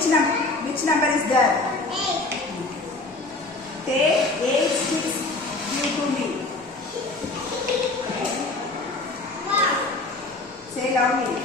Which number is there? 8. Take 8 sticks, give to me. Say loudly. 2.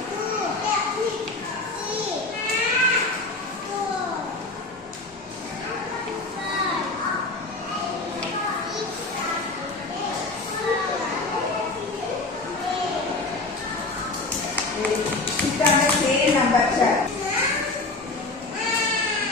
Sit on the same number chart.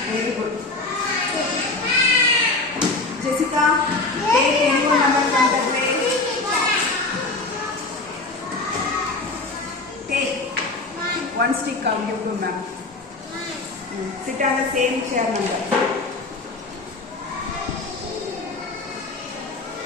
Very good. Jessica, take any one number from the tray. Take one stick of you to ma'am. Sit on the same chair number.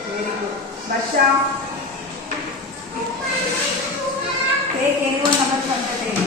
Very good. Basha, take any one number from the tray.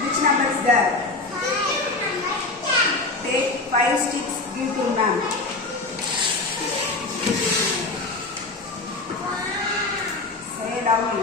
Which number is there? Take 5 sticks, give to ma'am. Say loudly.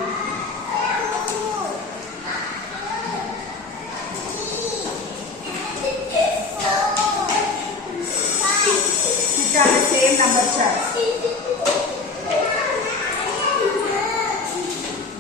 Sit on the same number chart.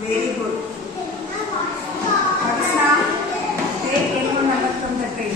Very good. Krishna, take any one number from the tray.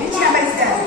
Which number is that?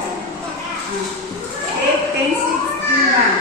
Take 10 sticks, give ma'am.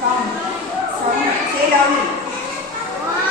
Count. Say loudly. 1,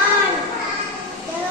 2,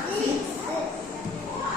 3, 4, 5, 6.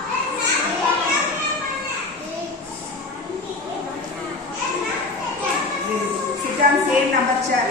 Sit on same number chart.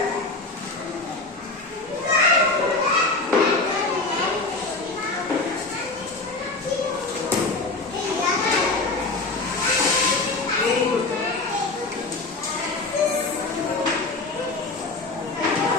Very good.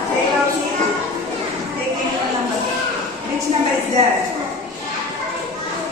Say loudly. Take any one number. Which number is there?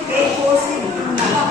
Take 4 sticks, give ma'am.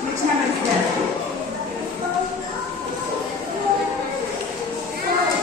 Which number is there?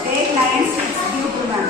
Take 9 sticks, give to ma'am.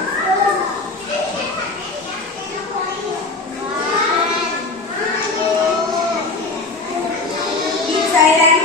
Keep silent.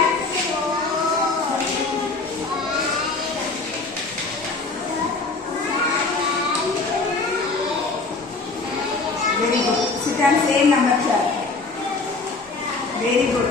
Very good. Sit on same number chart. Very good.